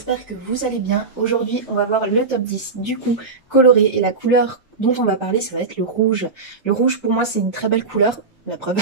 j'espère que vous allez bien. Aujourd'hui, on va voir le top 10 du coup coloré et la couleur dont on va parler, ça va être le rouge. Le rouge, pour moi, c'est une très belle couleur, la preuve,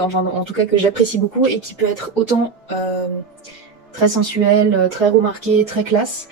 en tout cas que j'apprécie beaucoup et qui peut être autant très sensuelle, très remarquée, très classe,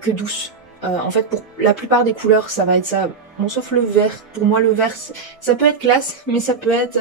que douce. En fait, pour la plupart des couleurs, ça va être ça. Bon, sauf le vert. Pour moi, le vert, ça peut être classe, mais ça peut être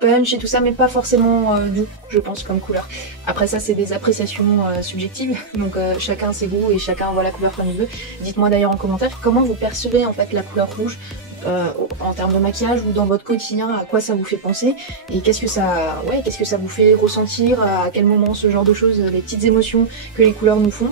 punch et tout ça, mais pas forcément doux, je pense, comme couleur. Après ça, c'est des appréciations subjectives, donc chacun ses goûts et chacun voit la couleur comme il veut. Dites-moi d'ailleurs en commentaire comment vous percevez en fait la couleur rouge en termes de maquillage ou dans votre quotidien, à quoi ça vous fait penser et qu'est-ce que ça vous fait ressentir, à quel moment, ce genre de choses, les petites émotions que les couleurs nous font.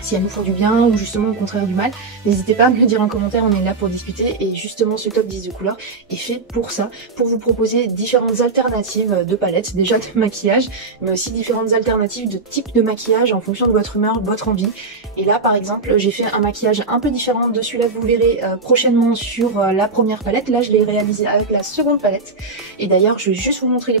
Si elles nous font du bien ou justement au contraire du mal, n'hésitez pas à me le dire en commentaire, on est là pour discuter et justement ce top 10 de couleurs est fait pour ça, pour vous proposer différentes alternatives de palettes, déjà de maquillage, mais aussi différentes alternatives de type de maquillage en fonction de votre humeur, de votre envie. Et là par exemple, j'ai fait un maquillage un peu différent de celui-là que vous verrez prochainement sur la première palette. Là je l'ai réalisé avec la seconde palette et d'ailleurs je vais juste vous montrer les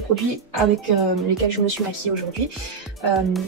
produits avec lesquels je me suis maquillée aujourd'hui.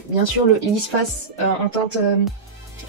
Bien sûr le Elise Face en teinte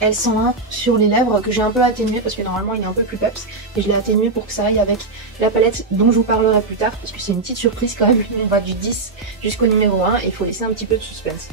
L101 sur les lèvres que j'ai un peu atténué parce que normalement il est un peu plus peps et je l'ai atténué pour que ça aille avec la palette dont je vous parlerai plus tard parce que c'est une petite surprise quand même. On va du 10 jusqu'au numéro 1 et il faut laisser un petit peu de suspense.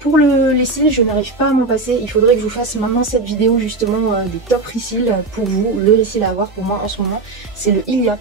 Pour les cils, je n'arrive pas à m'en passer, il faudrait que je vous fasse maintenant cette vidéo justement des top recils pour vous. Le recil à avoir pour moi en ce moment c'est le Ilia.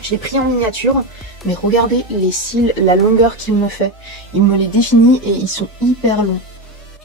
Je l'ai pris en miniature, mais regardez les cils, la longueur qu'il me fait. Il me les définit et ils sont hyper longs.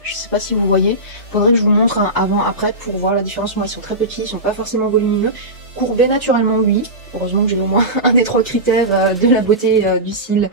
Je sais pas si vous voyez, faudrait que je vous montre un avant-après pour voir la différence. Moi ils sont très petits, ils sont pas forcément volumineux. Courbés naturellement oui, heureusement que j'ai au moins un des 3 critères de la beauté du cil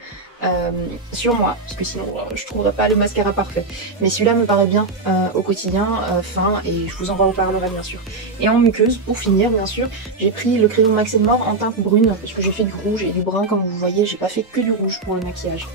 sur moi, parce que sinon je trouverais pas le mascara parfait. Mais celui-là me paraît bien au quotidien, fin, et je vous en reparlerai bien sûr. Et en muqueuse, pour finir bien sûr, j'ai pris le crayon Max & More en teinte brune, parce que j'ai fait du rouge et du brun comme vous voyez, j'ai pas fait que du rouge pour le maquillage.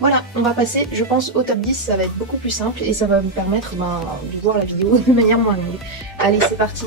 Voilà, on va passer, je pense, au top 10, ça va être beaucoup plus simple et ça va me permettre de voir la vidéo de manière moins longue. Allez, c'est parti.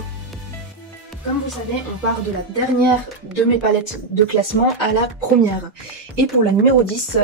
Comme vous savez, on part de la dernière de mes palettes de classement à la première. Et pour la numéro 10,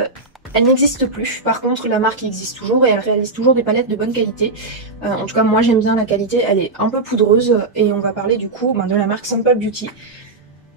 elle n'existe plus. Par contre, la marque existe toujours et elle réalise toujours des palettes de bonne qualité. En tout cas, moi j'aime bien la qualité, elle est un peu poudreuse et on va parler du coup de la marque Sample Beauty.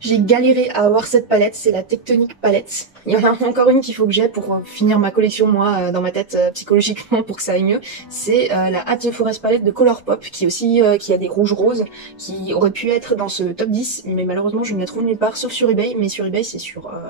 J'ai galéré à avoir cette palette, c'est la Tectonic Palette. Il y en a encore une qu'il faut que j'ai pour finir ma collection, moi, dans ma tête, psychologiquement, pour que ça aille mieux. C'est la At The Forest Palette de Colourpop, qui aussi qui a des rouges roses, qui aurait pu être dans ce top 10, mais malheureusement je ne la trouve nulle part, sauf sur eBay, mais sur eBay c'est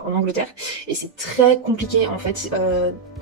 en Angleterre, et c'est très compliqué en fait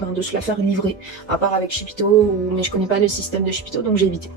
de se la faire livrer, à part avec Shipito, mais je connais pas le système de Shipito, donc j'ai évité.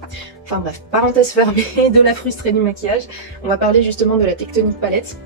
Enfin bref, parenthèse fermée de la frustrée du maquillage, on va parler justement de la Tectonic Palette,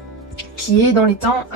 qui est dans les teints,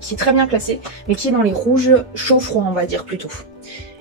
qui est très bien classée, mais qui est dans les rouges chaud-froid, on va dire plutôt.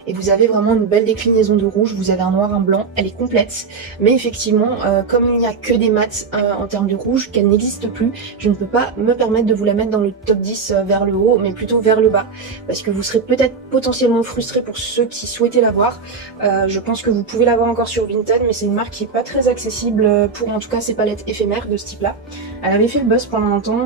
Et vous avez vraiment une belle déclinaison de rouge, vous avez un noir, un blanc, elle est complète. Mais effectivement, comme il n'y a que des mats en termes de rouge, qu'elle n'existe plus, je ne peux pas me permettre de vous la mettre dans le top 10 vers le haut, mais plutôt vers le bas. Parce que vous serez peut-être potentiellement frustrés pour ceux qui souhaitaient l'avoir. Je pense que vous pouvez l'avoir encore sur Vinted, mais c'est une marque qui n'est pas très accessible pour en tout cas ces palettes éphémères de ce type-là. Elle avait fait le buzz pendant longtemps,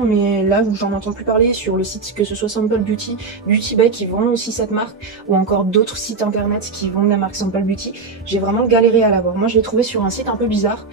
mais là j'en entends plus parler sur le site, que ce soit Sample Beauty, Beauty Bay qui vend aussi cette marque, ou encore d'autres sites internet qui vendent la marque Sample Beauty. J'ai vraiment galéré à l'avoir. Moi je l'ai trouvé sur un site un peu bizarre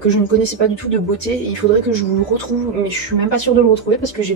que je ne connaissais pas du tout de beauté. Il faudrait que je vous le retrouve, mais je suis même pas sûre de le retrouver parce que je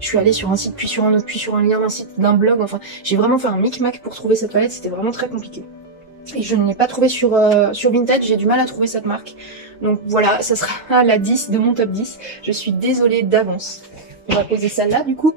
suis allée sur un site puis sur un autre puis sur un lien d'un site, d'un blog, enfin j'ai vraiment fait un micmac pour trouver cette palette, c'était vraiment très compliqué. Et je ne l'ai pas trouvé sur Vinted, j'ai du mal à trouver cette marque. Donc voilà, ça sera la 10 de mon top 10. Je suis désolée d'avance. On va poser celle-là du coup.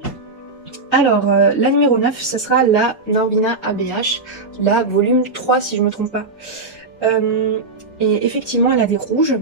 Alors, la numéro 9, ça sera la Norvina ABH, la volume 3 si je me trompe pas. Et effectivement, elle a des rouges.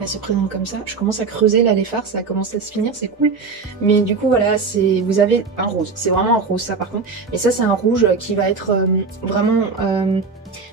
Elle se présente comme ça. Je commence à creuser là les fards, ça a commencé à se finir, c'est cool. Mais du coup, voilà, vous avez un rose. C'est vraiment un rose ça par contre. Mais ça, c'est un rouge qui va être vraiment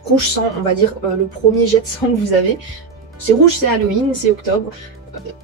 rouge sang, on va dire, le premier jet de sang que vous avez. C'est rouge, c'est Halloween, c'est octobre.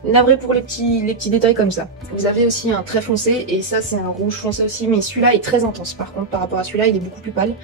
Navré pour les petits détails comme ça. Vous avez aussi un très foncé et ça c'est un rouge foncé aussi, mais celui-là est très intense par contre par rapport à celui-là, il est beaucoup plus pâle.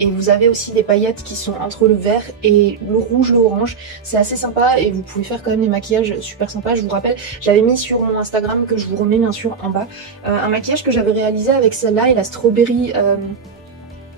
Et vous avez aussi des paillettes qui sont entre le vert et le rouge, le orange. C'est assez sympa et vous pouvez faire quand même des maquillages super sympas. Je vous rappelle, j'avais mis sur mon Instagram, que je vous remets bien sûr en bas, un maquillage que j'avais réalisé avec celle-là et la strawberry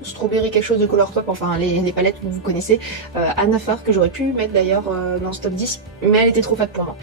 Strawberry quelque chose de Colourpop, enfin les palettes que vous connaissez, Anna Fahr, que j'aurais pu mettre d'ailleurs dans ce top 10, mais elle était trop fade pour moi.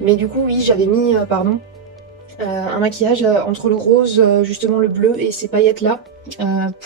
Mais du coup oui, j'avais mis un maquillage entre le rose, justement le bleu et ces paillettes là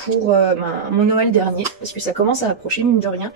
pour mon Noël dernier, parce que ça commence à approcher mine de rien.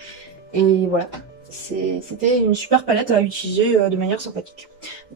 Et voilà, c'était une super palette à utiliser de manière sympathique.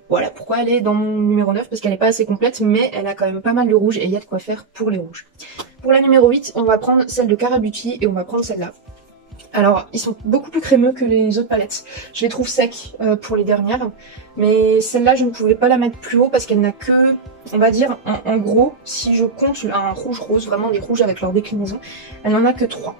Voilà pourquoi elle est dans mon numéro 9, parce qu'elle n'est pas assez complète, mais elle a quand même pas mal de rouge et il y a de quoi faire pour les rouges. Pour la numéro 8, on va prendre celle de Cara Beauty et on va prendre celle-là. Alors, ils sont beaucoup plus crémeux que les autres palettes. Je les trouve secs pour les dernières. Mais celle-là, je ne pouvais pas la mettre plus haut parce qu'elle n'a que, on va dire, en gros, si je compte un rouge rose, vraiment des rouges avec leur déclinaison, elle n'en a que 3,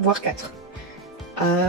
voire 4.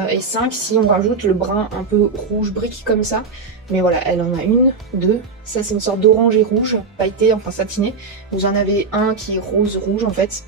Et 5 si on rajoute le brun un peu rouge brique comme ça. Mais voilà, elle en a 1, 2, ça c'est une sorte d'orange et rouge, pailleté, enfin satiné. Vous en avez un qui est rose-rouge en fait.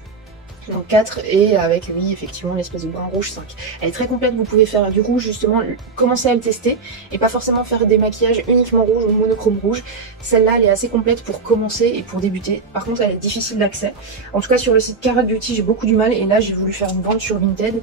Donc 4 et avec oui effectivement l'espèce de brun rouge 5. Elle est très complète, vous pouvez faire du rouge justement, commencer à le tester et pas forcément faire des maquillages uniquement rouge ou monochrome rouge. Celle-là elle est assez complète pour commencer et pour débuter. Par contre elle est difficile d'accès. En tout cas sur le site Cara Beauty j'ai beaucoup du mal et là j'ai voulu faire une vente sur Vinted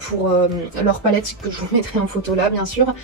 pour leur palette que je vous mettrai en photo là bien sûr,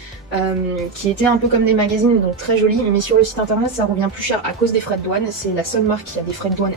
qui était un peu comme des magazines donc très jolie, mais sur le site internet ça revient plus cher à cause des frais de douane. C'est la seule marque qui a des frais de douane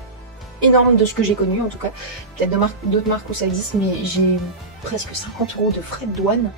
énorme de ce que j'ai connu en tout cas. Peut-être d'autres marques où ça existe, mais j'ai presque 50 € de frais de douane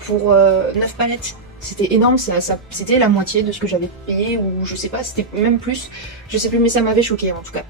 pour 9 palettes. C'était énorme, c'était la moitié de ce que j'avais payé, ou je sais pas, c'était même plus, je sais plus, mais ça m'avait choqué en tout cas.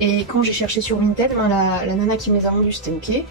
Et quand j'ai cherché sur Vinted, la nana qui me les a vendus c'était ok,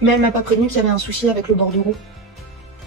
mais elle m'a pas prévenu qu'il y avait un souci avec le bordereau.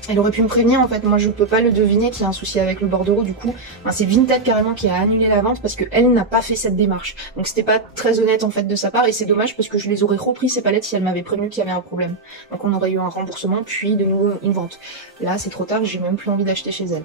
Elle aurait pu me prévenir en fait, moi je peux pas le deviner qu'il y a un souci avec le bordereau, du coup c'est Vinted carrément qui a annulé la vente parce qu'elle n'a pas fait cette démarche. Donc c'était pas très honnête en fait de sa part et c'est dommage parce que je les aurais repris ces palettes si elle m'avait prévenu qu'il y avait un problème. Donc on aurait eu un remboursement puis de nouveau une vente. Là c'est trop tard, j'ai même plus envie d'acheter chez elle.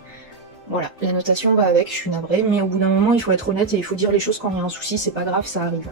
Voilà, la notation va avec, je suis navrée, mais au bout d'un moment il faut être honnête et il faut dire les choses quand il y a un souci, c'est pas grave, ça arrive.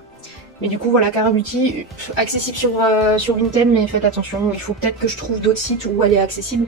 Mais du coup voilà, Cara Beauty, accessible sur Vinted, mais faites attention, il faut peut-être que je trouve d'autres sites où elle est accessible.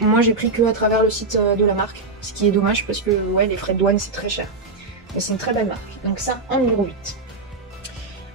Moi j'ai pris que à travers le site de la marque, ce qui est dommage parce que ouais, les frais de douane c'est très cher. Mais c'est une très belle marque, donc ça en numéro 8.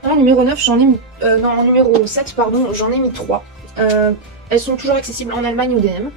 En numéro 9, j'en ai mis, non en numéro 7 pardon, j'en ai mis 3. Elles sont toujours accessibles en Allemagne au DM.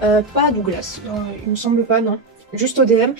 Pas à Douglas, il me semble pas, non. Juste au DM.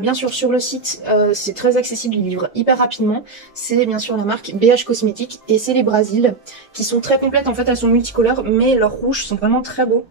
Bien sûr sur le site c'est très accessible, ils livrent hyper rapidement. C'est bien sûr la marque BH Cosmétiques et c'est les Brasil qui sont très complètes en fait, elles sont multicolores mais leurs rouges sont vraiment très beaux.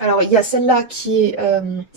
Alors il y a celle-là qui est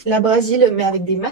la Brasil mais avec des mats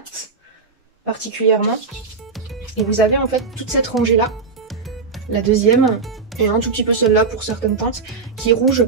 particulièrement. Et vous avez en fait toute cette rangée là, la deuxième, et un tout petit peu celle-là pour certaines teintes, qui est rouge.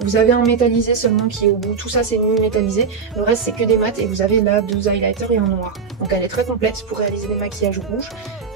Vous avez un métallisé seulement qui est au bout, tout ça c'est mi-métallisé, le reste c'est que des mats et vous avez là 2 highlighters et un noir. Donc elle est très complète pour réaliser des maquillages rouges.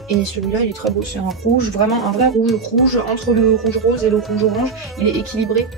Et celui-là il est très beau, c'est un rouge, vraiment un vrai rouge entre le rouge rose et le rouge orange, il est équilibré.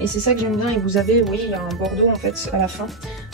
Et c'est ça que j'aime bien, et vous avez, oui, il y a un bordeaux en fait à la fin.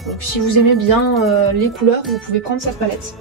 Donc si vous aimez bien les couleurs, vous pouvez prendre cette palette.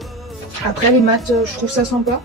Après les mats, je trouve ça sympa.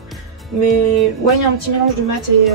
Mais ouais, il y a un petit mélange de mat et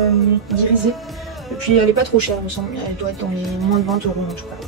d'irisé. Et puis elle est pas trop chère, il me semble. Elle doit être dans les moins de 20 € en tout cas.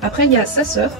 Après il y a sa sœur,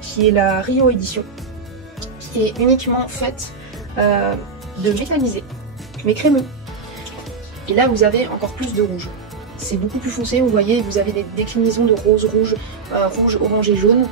qui est la Rio Edition, qui est uniquement faite de métallisé, mais crémeux. Et là vous avez encore plus de rouge. C'est beaucoup plus foncé, vous voyez, vous avez des déclinaisons de rose, rouge, rouge, orange et jaune.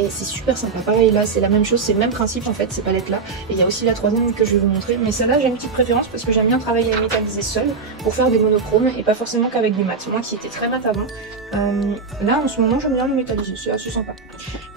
Et c'est super sympa. Pareil là c'est la même chose, c'est le même principe en fait ces palettes là. Et il y a aussi la troisième que je vais vous montrer. Mais celle-là j'ai une petite préférence parce que j'aime bien travailler les métallisés seuls pour faire des monochromes et pas forcément qu'avec des mats. Moi qui étais très mat avant, là en ce moment j'aime bien les métallisés, c'est assez sympa.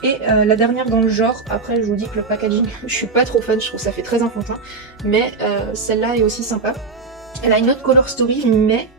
Et la dernière dans le genre, après je vous dis que le packaging je suis pas trop fan, je trouve ça fait très enfantin. Mais celle-là est aussi sympa. Elle a une autre color story, mais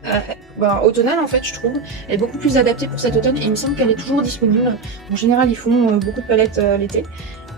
automnale en fait je trouve. Elle est beaucoup plus adaptée pour cet automne et il me semble qu'elle est toujours disponible. En général ils font beaucoup de palettes l'été.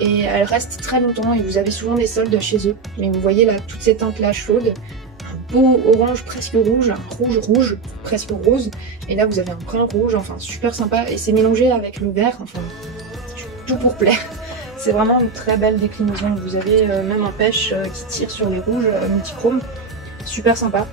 Et elle reste très longtemps et vous avez souvent des soldes chez eux. Mais vous voyez là, toutes ces teintes là chaudes. Un beau orange presque rouge, un rouge presque rose. Et là vous avez un brun rouge, enfin super sympa. Et c'est mélangé avec le vert, enfin tout pour plaire. C'est vraiment une très belle déclinaison. Vous avez même un pêche qui tire sur les rouges multichromes. Super sympa.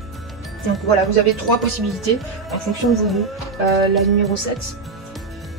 Donc voilà, vous avez 3 possibilités en fonction de vos goûts. La numéro 7.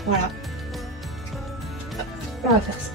Voilà. On va faire ça.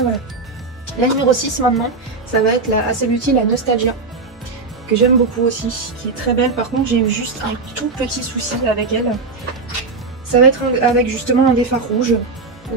Voilà. La numéro 6 maintenant, ça va être la AC Beauty, la Nostalgia. que j'aime beaucoup aussi, qui est très belle. Par contre, j'ai eu juste un tout petit souci avec elle. Ça va être avec justement un des fards rouges.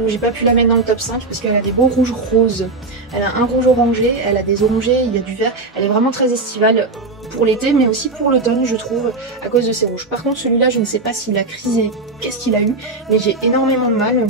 J'ai pas pu la mettre dans le top 5 parce qu'elle a des beaux rouges roses. Elle a un rouge orangé, elle a des orangés, il y a du vert. Elle est vraiment très estivale pour l'été, mais aussi pour l'automne, je trouve, à cause de ses rouges. Par contre, celui-là, je ne sais pas s'il a crisé, qu'est-ce qu'il a eu, mais j'ai énormément de mal.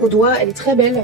Au doigt, elle est très belle.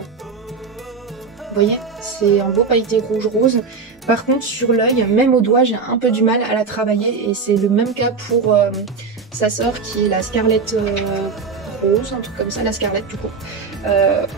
Vous voyez, c'est un beau pailleté rouge-rose. Par contre, sur l'œil, même au doigt, j'ai un peu du mal à la travailler. Et c'est le même cas pour sa sœur qui est la Scarlett Rose, un truc comme ça, la Scarlett du coup.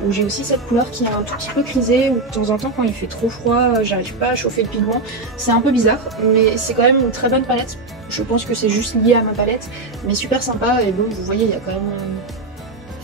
Où j'ai aussi cette couleur qui est un tout petit peu grisée, où de temps en temps quand il fait trop froid, j'arrive pas à chauffer le pigment. C'est un peu bizarre, mais c'est quand même une très bonne palette. Je pense que c'est juste lié à ma palette, mais super sympa. Et donc vous voyez, il y a quand même...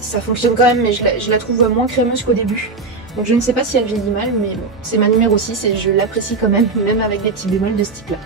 ça fonctionne quand même, mais je la trouve moins crémeuse qu'au début. Donc je ne sais pas si elle vieillit mal, mais bon, c'est ma numéro 6 et je l'apprécie quand même, même avec des petits bémols de ce type là.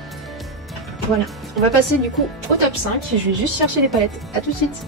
Voilà, on va passer du coup au top 5, je vais juste chercher les palettes, à tout de suite.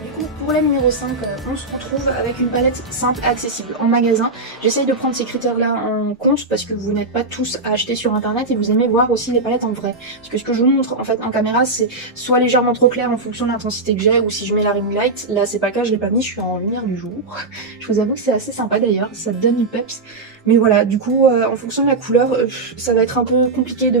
Du coup, pour la numéro 5, on se retrouve avec une palette simple et accessible en magasin. J'essaye de prendre ces critères-là en compte parce que vous n'êtes pas tous à acheter sur internet et vous aimez voir aussi les palettes en vrai. Parce que ce que je vous montre en fait en caméra, c'est soit légèrement trop clair en fonction de l'intensité que j'ai, ou si je mets la ring light, là c'est pas le cas, je l'ai pas mis, je suis en lumière du jour. Je vous avoue que c'est assez sympa d'ailleurs, ça donne du peps. Mais voilà, du coup, en fonction de la couleur, ça va être un peu compliqué de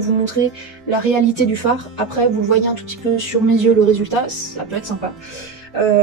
vous montrer la réalité du fard. Après, vous le voyez un tout petit peu sur mes yeux, le résultat, ça peut être sympa.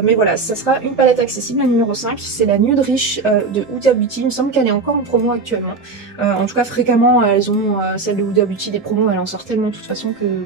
Mais voilà, ça sera une palette accessible, la numéro 5, c'est la Nude Rich de Huda Beauty. Il me semble qu'elle est encore en promo actuellement. En tout cas, fréquemment, elles ont celle de Huda Beauty, des promos, elle en sort tellement de toute façon que...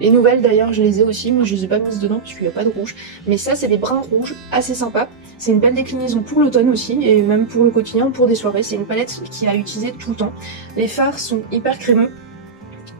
Les nouvelles d'ailleurs, je les ai aussi, mais je les ai pas mises dedans parce qu'il n'y a pas de rouge. Mais ça, c'est des brins rouges, assez sympas. C'est une belle déclinaison pour l'automne aussi, et même pour le quotidien, pour des soirées. C'est une palette qui a utilisé tout le temps. Les fards sont hyper crémeux,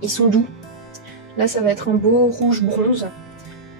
ils sont doux. Là, ça va être un beau rouge bronze.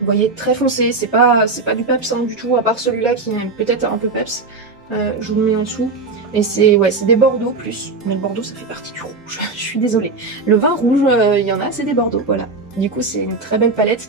Vous voyez, très foncé, c'est pas du peps hein, du tout, à part celui-là qui est peut-être un peu peps. Je vous le mets en dessous. Et c'est des bordeaux plus. Mais le bordeaux, ça fait partie du rouge. Je suis désolée. Le vin rouge, il y en a, c'est des bordeaux, voilà. Du coup, c'est une très belle palette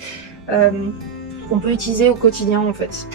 qu'on peut utiliser au quotidien, en fait.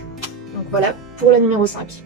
Donc voilà, pour la numéro 5.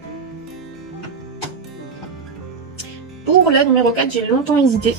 Pour la numéro 4, j'ai longtemps hésité.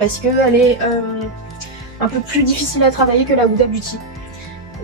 Parce qu'elle est un peu plus difficile à travailler que la Huda Beauty.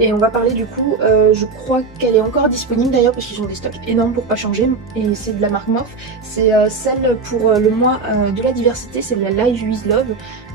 Et on va parler du coup, je crois qu'elle est encore disponible d'ailleurs parce qu'ils ont des stocks énormes pour pas changer. Et c'est de la marque Morphe. C'est celle pour le mois de la diversité, c'est de la Live with Love.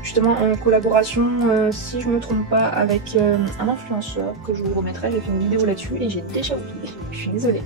Justement en collaboration, si je me trompe pas, avec un influenceur que je vous remettrai. J'ai fait une vidéo là-dessus et j'ai déjà oublié. Je suis désolée.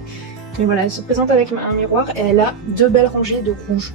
Mais voilà, elle se présente avec un miroir et elle a deux belles rangées de rouge.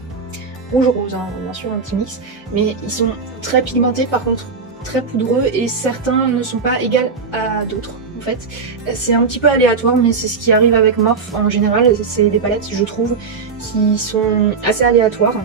Rouge-rose, hein, bien sûr un petit mix. Mais ils sont très pigmentés par contre. Très poudreux et certains ne sont pas égaux à d'autres en fait. C'est un petit peu aléatoire mais c'est ce qui arrive avec Morphe en général, c'est des palettes je trouve qui sont assez aléatoires.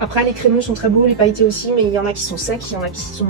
Après les crémeux sont très beaux, les pailletés aussi, mais il y en a qui sont secs, il y en a qui sont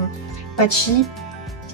patchy.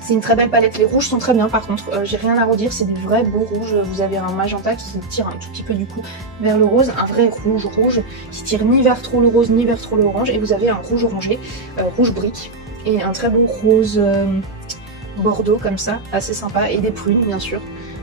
C'est une très belle palette, les rouges sont très bien par contre, j'ai rien à redire, c'est des vrais beaux rouges. Vous avez un magenta qui tire un tout petit peu du coup vers le rose, un vrai rouge qui tire ni vers trop le rose ni vers trop l'orange, et vous avez un rouge orangé, rouge brique. Et un très beau rose bordeaux comme ça, assez sympa, et des prunes bien sûr.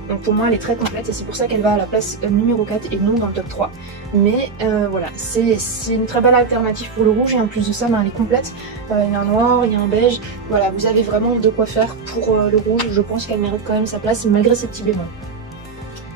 Donc pour moi elle est très complète et c'est pour ça qu'elle va à la place numéro 4 et non dans le top 3. Mais voilà, c'est une très belle alternative pour le rouge et en plus de ça, ben, elle est complète. Il y a un noir, il y a un beige, voilà, vous avez vraiment de quoi faire pour le rouge. Je pense qu'elle mérite quand même sa place malgré ses petits bémols.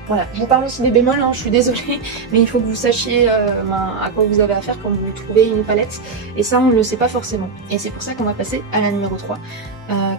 Voilà, je vous parle aussi des bémols, hein, je suis désolée, mais il faut que vous sachiez à quoi vous avez affaire quand vous trouvez une palette, et ça on ne le sait pas forcément. Et c'est pour ça qu'on va passer à la numéro 3,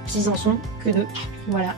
qui en sont que deux, voilà.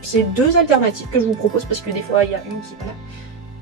C'est deux alternatives que je vous propose, parce que des fois il y a une qui est pas là,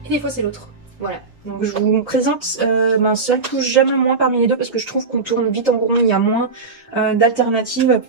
et des fois c'est l'autre. Voilà, donc je vous présente ma seule touche jamais moins parmi les deux, parce que je trouve qu'on tourne vite en rond, il y a moins d'alternatives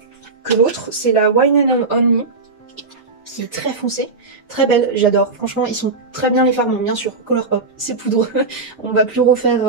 que l'autre. C'est la Wine and Only, qui est très foncée, très belle, j'adore. Franchement, ils sont très bien les fards, bon, bien sûr, Colourpop, c'est poudreux. On va plus refaire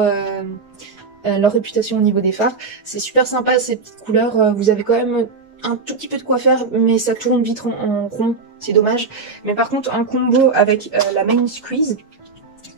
leur réputation au niveau des fards. C'est super sympa ces petites couleurs, vous avez quand même un tout petit peu de quoi faire, mais ça tourne vite en rond, c'est dommage. Mais par contre, en combo avec la Main Squeeze,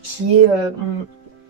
qui est...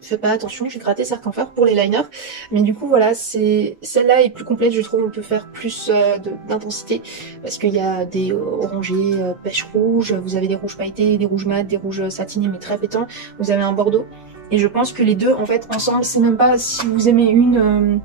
faites pas attention, j'ai gratté certains fards pour les liners, mais du coup voilà, celle-là est plus complète, je trouve. On peut faire plus d'intensité parce qu'il y a des orangés, pêche rouge, vous avez des rouges pailletés, des rouges mat, des rouges satinés mais très pétants, vous avez un bordeaux, et je pense que les deux en fait ensemble, c'est même pas si vous aimez une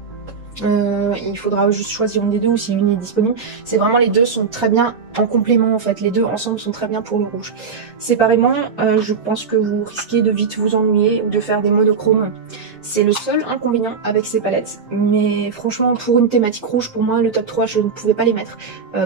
Il faudra juste choisir une des deux ou si une est disponible. C'est vraiment, les deux sont très bien en complément en fait. Les deux ensemble sont très bien pour le rouge. Séparément, je pense que vous risquez de vite vous ennuyer ou de faire des monochromes. C'est le seul inconvénient avec ces palettes. Mais franchement, pour une thématique rouge, pour moi, le top 3, je ne pouvais pas les mettre.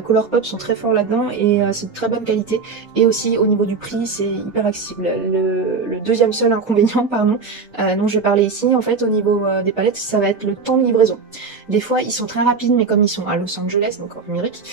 Colourpop sont très forts là-dedans et c'est de très bonne qualité. Et aussi, au niveau du prix, c'est hyper accessible. Le deuxième seul inconvénient, pardon, dont je vais parler ici, en fait, au niveau des palettes, ça va être le temps de livraison. Des fois, ils sont très rapides, mais comme ils sont à Los Angeles, donc en Amérique,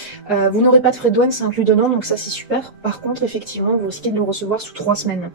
vous n'aurez pas de frais de douane, c'est inclus dedans, donc ça c'est super. Par contre, effectivement, vous risquez de le recevoir sous 3 semaines.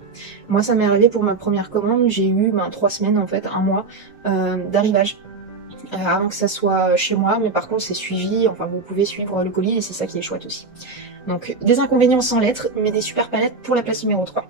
Moi, ça m'est arrivé pour ma première commande, j'ai eu 3 semaines, en fait, un mois d'arrivage. Avant que ça soit chez moi, mais par contre c'est suivi, enfin vous pouvez suivre le colis et c'est ça qui est chouette aussi. Donc des inconvénients sans lettres, mais des super palettes pour la place numéro 3.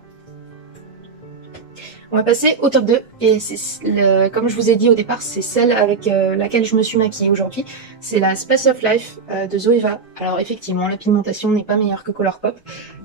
On va passer au top 2 et c'est comme je vous ai dit au départ, c'est celle avec laquelle je me suis maquillée aujourd'hui. C'est la Space of Life de Zoeva. Alors effectivement, la pigmentation n'est pas meilleure que Colourpop,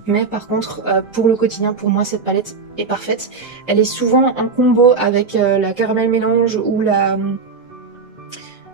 mais par contre pour le quotidien, pour moi cette palette est parfaite. Elle est souvent en combo avec la Caramel Mélange ou la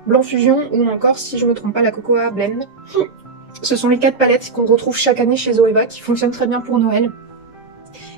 Blanc Fusion ou encore, si je me trompe pas, la Cocoa Blend. Ce sont les 4 palettes qu'on retrouve chaque année chez Zoeva qui fonctionnent très bien pour Noël.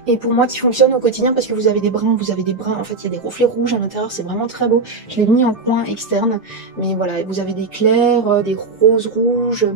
Et pour moi qui fonctionne au quotidien parce que vous avez des brins, en fait il y a des reflets rouges à l'intérieur, c'est vraiment très beau. Je l'ai mis en coin externe, mais voilà, vous avez des clairs, des roses rouges,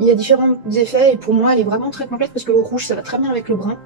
il y a différents effets et pour moi elle est vraiment très complète parce que le rouge ça va très bien avec le brun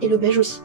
et le beige aussi.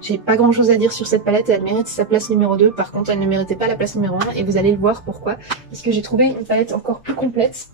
J'ai pas grand chose à dire sur cette palette, elle mérite sa place numéro 2, par contre elle ne méritait pas la place numéro 1 et vous allez le voir pourquoi. Parce que j'ai trouvé une palette encore plus complète.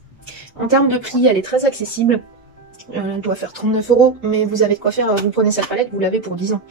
En termes de prix, elle est très accessible. Elle doit faire 39 €, mais vous avez de quoi faire, vous prenez cette palette, vous l'avez pour 10 ans.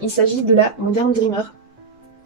Il s'agit de la Modern Dreamer,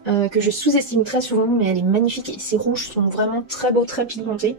que je sous-estime très souvent, mais elle est magnifique et ses rouges sont vraiment très beaux, très pigmentés.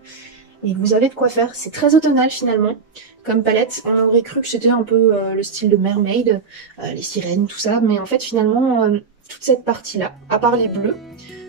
Et vous avez de quoi faire, c'est très automnal finalement, comme palette. On aurait cru que c'était un peu le style de Mermaid, les sirènes, tout ça, mais en fait finalement, toute cette partie-là, à part les bleus,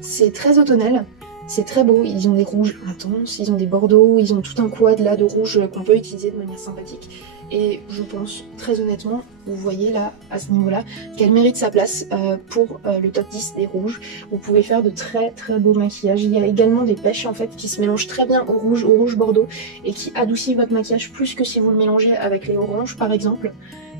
c'est très automnal. C'est très beau, ils ont des rouges intenses, ils ont des bordeaux, ils ont tout un quad là de rouge qu'on peut utiliser de manière sympathique. Et je pense, très honnêtement, vous voyez là, à ce niveau-là, qu'elle mérite sa place pour le top 10 des rouges. Vous pouvez faire de très très beaux maquillages. Il y a également des pêches en fait qui se mélangent très bien au rouge bordeaux et qui adoucit votre maquillage plus que si vous le mélangez avec les oranges par exemple.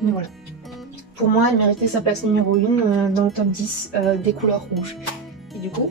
Mais voilà. Pour moi, elle méritait sa place numéro 1 dans le top 10 des couleurs rouges. Et du coup,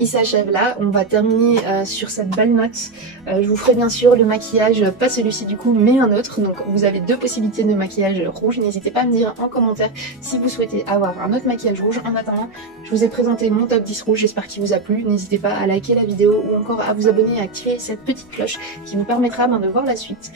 il s'achève là, on va terminer sur cette belle note. Je vous ferai bien sûr le maquillage, pas celui-ci du coup, mais un autre. Donc vous avez 2 possibilités de maquillage rouge. N'hésitez pas à me dire en commentaire si vous souhaitez avoir un autre maquillage rouge. En attendant, je vous ai présenté mon top 10 rouge, j'espère qu'il vous a plu. N'hésitez pas à liker la vidéo ou encore à vous abonner et à activer cette petite cloche qui vous permettra de voir la suite,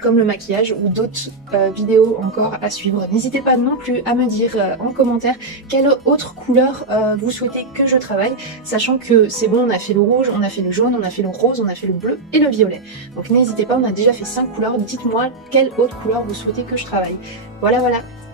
comme le maquillage ou d'autres vidéos encore à suivre. N'hésitez pas non plus à me dire en commentaire quelle autre couleur vous souhaitez que je travaille, sachant que c'est bon, on a fait le rouge, on a fait le jaune, on a fait le rose, on a fait le bleu et le violet. Donc n'hésitez pas, on a déjà fait 5 couleurs, dites-moi quelle autre couleur vous souhaitez que je travaille. Voilà,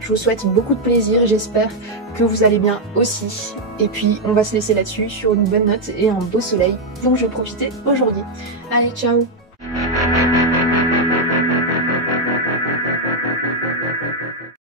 je vous souhaite beaucoup de plaisir, j'espère que vous allez bien aussi. Et puis on va se laisser là-dessus sur une bonne note et un beau soleil dont je vais profiter aujourd'hui. Allez, ciao!